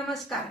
नमस्कार.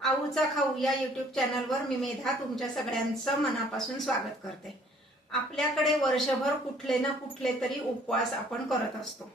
आऊचा खाऊ या यूट्यूब चॅनलवर मी मेधा तुमच्या सगळ्यांचं मनापासून स्वागत करते. आपल्याकडे वर्षभर कुठले ना कुठले तरी उपवास आपण करत असतो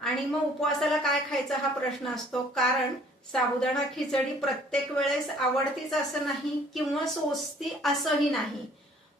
आणि मग उपवासाला काय खायचा हा प्रश्न असतो. कारण साबुदाणा खिचडी प्रत्येक वेळेस आवडतीच असं नाही किंवा सोसती असंही नाही.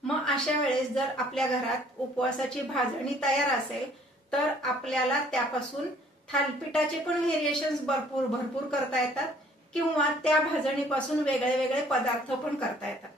मग अशा वेळेस जर आपल्या घरात उपवासाची भाजणी तयार असेल तर आपल्याला त्यापासून थालीपीठाचे पण व्हेरिएशन्स भरपूर करता येतात किंवा त्या भाजणीपासून वेगळे वेगळे पदार्थ पण करता येतात.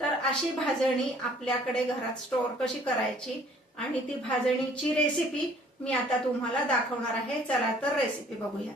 तर अशी भाजणी आपल्याकडे घरात स्टोअर कशी करायची आणि ती भाजणीची रेसिपी मी आता तुम्हाला दाखवणार आहे. चला तर रेसिपी बघूया.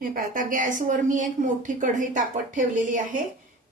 हे पहा, आता गॅसवर मी एक मोठी कढई तापत ठेवलेली आहे.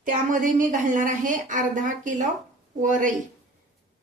त्यामध्ये मी घालणार आहे अर्धा किलो वरई.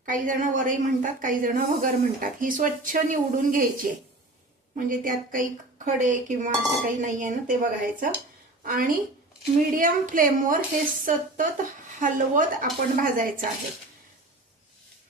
काही जण वरई म्हणतात, काही जण वगर म्हणतात. ही स्वच्छ निवडून घ्यायची म्हणजे त्यात काही खडे किंवा असं काही नाहीये ना ते बघायचं. आणि मीडियम फ्लेमवर हे सतत हलवत आपण भाजायचं आहे.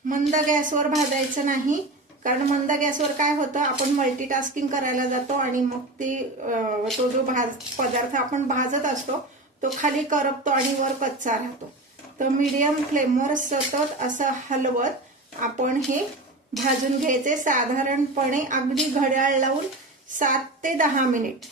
मंद गॅसवर भाजायचं नाही, कारण मंद गॅसवर काय होतं, आपण मल्टीटास्किंग करायला जातो आणि मग तो जो पदार्थ आपण भाजत असतो तो खाली करपतो आणि वर कच्चा राहतो. तर मीडियम फ्लेमवर सतत असं हलवत आपण हे भाजून घ्यायचे. साधारणपणे अगदी घड्याळ लावून 7 ते 10 मिनिट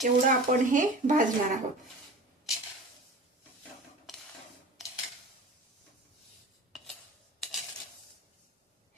एवढं आपण हे भाजणार आहोत.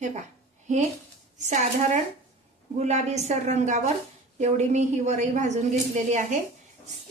हे पहा, हे साधारण गुलाबीसर रंगावर एवढी मी ही वरई भाजून घेतलेली आहे.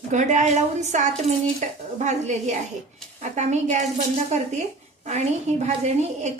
घड्याळ लावून 7 मिनिट भाजलेली आहे. आता मी गॅस बंद करते आणि ही भाजणी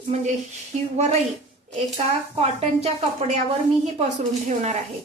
म्हणजे ही वरई एका कॉटनच्या कपड्यावर मी ही पसरून ठेवणार आहे.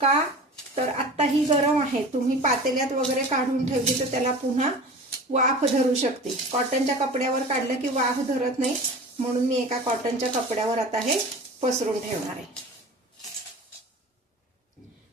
का तर आत्ता ही गरम आहे. तुम्ही पातेल्यात वगैरे काढून ठेवली तर त्याला पुन्हा वाफ धरू शकते. कॉटनच्या कपड्यावर काढलं की वाफ धरत नाही, म्हणून मी एका कॉटनच्या कपड्यावर आता हे पसरून ठेवणार आहे.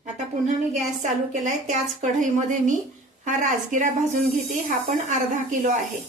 आता पुन्हा मी गॅस चालू केलाय. त्याच कढईमध्ये मी हा राजगिरा भाजून घेते. हा पण अर्धा किलो आहे.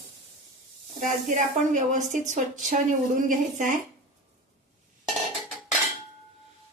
राजगिरा पण व्यवस्थित स्वच्छ निवडून घ्यायचा आहे.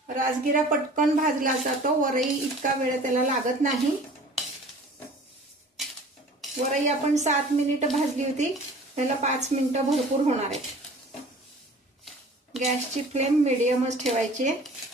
राजगिरा पटकन भाजला जातो, वरई इतका वेळ त्याला लागत नाही. वरई आपण 7 मिनिट भाजली होती, त्याला 5 मिनिटं भरपूर होणार आहे. गॅसची फ्लेम मीडियमच ठेवायची आहे.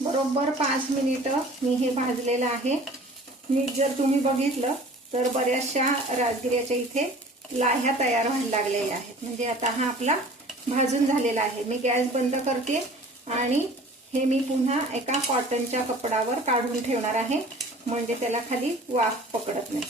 बरोबर 5 मिनिटं मी हे भाजलेलं आहे. नीट जर तुम्ही बघितलं तर बऱ्याचशा राजगिऱ्याच्या इथे लाह्या तयार व्हायला लागलेल्या आहेत. म्हणजे आता हा आपला भाजून झालेला आहे. मी गॅस बंद करते आणि हे मी पुन्हा एका कॉटनच्या कपड्यावर काढून ठेवणार आहे, म्हणजे त्याला खाली वाफ पकडत नाही.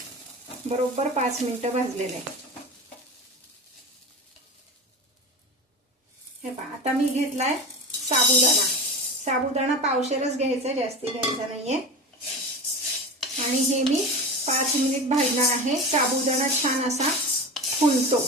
बरोबर 5 मिनिटं भाजलेले आहे. हे पहा, आता मी घेतलाय साबुदाणा. साबुदाणा पावशेरच घ्यायचा, जास्ती घ्यायचा नाहीये. आणि हे मी 5 मिनिट भाजणार आहे. साबुदाणा छान असा फुलतो.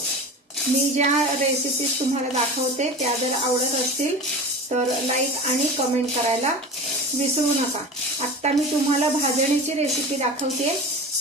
मी ज्या रेसिपीज तुम्हाला दाखवते त्या जर आवडत असतील तर लाईक आणि कमेंट करायला विसरू नका. आत्ता मी तुम्हाला भाजणीची रेसिपी दाखवते.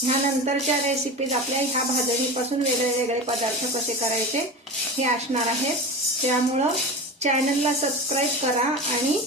ह्यानंतरच्या रेसिपीज आपल्या ह्या भाजणीपासून वेगळे वेगळे पदार्थ कसे करायचे हे असणार आहेत. त्यामुळं चॅनलला सबस्क्राईब करा आणि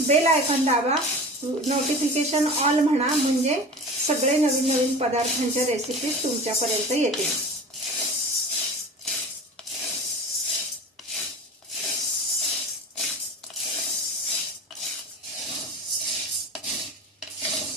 बेल आयकॉन दाबा. नोटिफिकेशन ऑल म्हणा, म्हणजे सगळे नवीन नवीन पदार्थांच्या रेसिपीज तुमच्यापर्यंत येतील.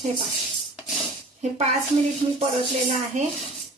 हे पहा, हे 5 मिनिट मी परतलेलं आहे.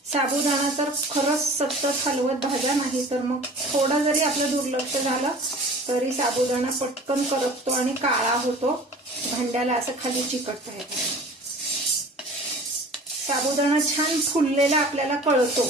साबुदाणा तर खरंच सतत हलवत भाजा, नाही तर मग थोडं जरी आपलं दुर्लक्ष झालं तरी साबुदाणा पटकन करपतो आणि काळा होतो. भांड्याला असं खाली चिकटता येतं. साबुदाणा छान फुललेला आपल्याला कळतो.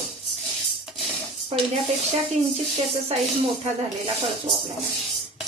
पहिल्यापेक्षा किंचित त्याचा साईज मोठा झालेला कळतो आपल्याला.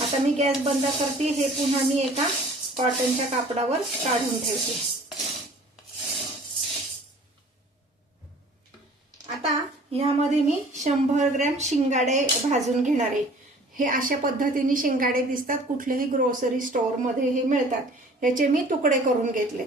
आता मी गॅस बंद करते. हे पुन्हा मी एका कॉटनच्या कापडावर काढून ठेवते. आता यामध्ये मी 100 ग्रॅम शिंगाडे भाजून घेणार आहे. हे अशा पद्धतीने शिंगाडे दिसतात. कुठल्याही ग्रोसरी स्टोअर मध्ये हे मिळतात. याचे मी तुकडे करून घेतले.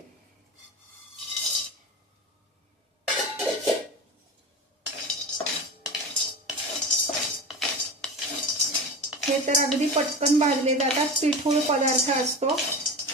हे तर अगदी पटकन भाजले जातात. पिठूळ पदार्थ असतो,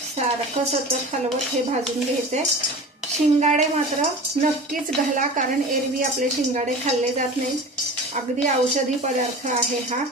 सारखं सतत हलवत हे भाजून घ्यायचे. शिंगाडे मात्र नक्कीच घाला, कारण एरवी आपले शिंगाडे खाल्ले जात नाहीत. अगदी औषधी पदार्थ आहे हा,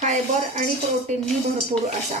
फायबर आणि प्रोटीनही भरपूर असा,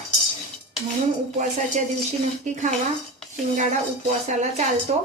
म्हणून उपवासाच्या दिवशी नक्की खावा. शिंगाडा उपवासाला चालतो.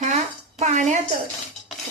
हा पाण्यात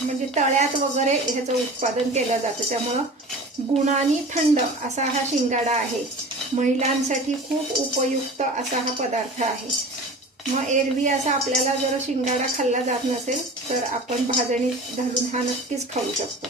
म्हणजे तळ्यात वगैरे ह्याचं उत्पादन केलं जातं, त्यामुळं गुणांनी थंड असा हा शिंगाडा आहे. महिलांसाठी खूप उपयुक्त असा हा पदार्थ आहे. मग एरवी असा आपल्याला जर शिंगाडा खाल्ला जात नसेल तर आपण भाजणीत घालून हा नक्कीच खाऊ शकतो.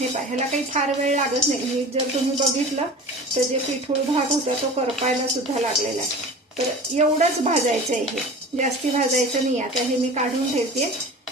हे ह्याला काही फार वेळ लागत नाही. हे जर तुम्ही बघितलं तर जे पिठूळ भाग होता तो करपायला सुद्धा लागलेला आहे. तर एवढंच भाजायचं आहे, हे जास्ती भाजायचं नाही. आता हे मी काढून ठेवते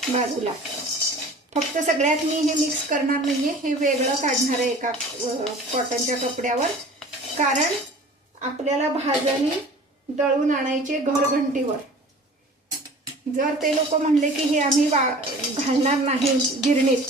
बाजूला. फक्त सगळ्यात मी हे मिक्स करणार नाहीये, हे वेगळं काढणार आहे एका कॉटनच्या कपड्यावर, कारण आपल्याला भाजणी दळून आणायचे घरघंटीवर. जर ते लोक म्हणले की हे आम्ही घालणार नाही गिरणीत,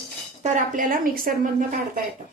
तर आपल्याला मिक्सरमधनं काढता येतं.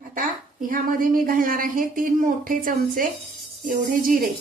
आता ह्यामध्ये मी घालणार आहे 3 मोठे चमचे एवढे जिरे.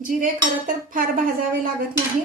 जिरे खरं तर फार भाजावे लागत नाही.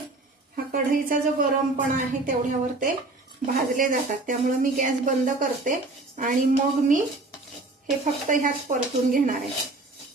हा कढईचा जो गरमपणा आहे तेवढ्यावर ते भाजले जातात. त्यामुळे मी गॅस बंद करते आणि मग मी हे फक्त ह्यात परतून घेणार आहे.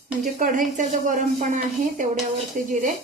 म्हणजे कढईचा जो गरमपणा आहे तेवढ्यावर ते जिरे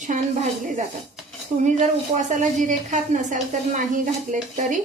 छान भाजले जातात. तुम्ही जर उपवासाला जिरे खात नसाल तर नाही घातले तरी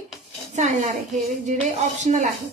चालणार आहे. हे जिरे ऑप्शनल आहे.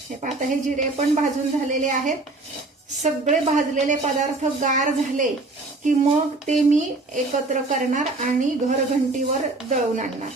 हे पाहता, हे जिरे पण भाजून झालेले आहेत. सगळे भाजलेले पदार्थ गार झाले की मग ते मी एकत्र करणार आणि घरघंटीवर दळून आणणार.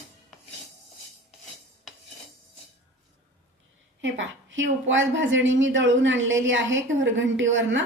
हे पहा, ही उपवास भाजणी मी दळून आणलेली आहे घरघंटीवरनं.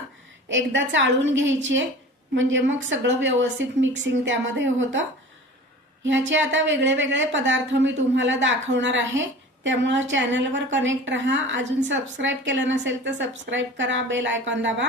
एकदा चाळून घ्यायची आहे, म्हणजे मग सगळं व्यवस्थित मिक्सिंग त्यामध्ये होतं. ह्याचे आता वेगळे वेगळे पदार्थ मी तुम्हाला दाखवणार आहे, त्यामुळे चॅनलवर कनेक्ट राहा. अजून सबस्क्राईब केलं नसेल तर सबस्क्राईब करा, बेल आयकॉन दाबा,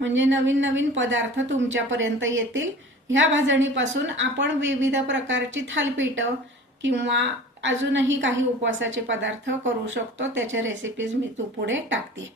म्हणजे नवीन नवीन पदार्थ तुमच्यापर्यंत येतील. ह्या भाजणीपासून आपण विविध प्रकारची थालीपीठं किंवा अजूनही काही उपवासाचे पदार्थ करू शकतो. त्याच्या रेसिपीज मी पुढे टाकते.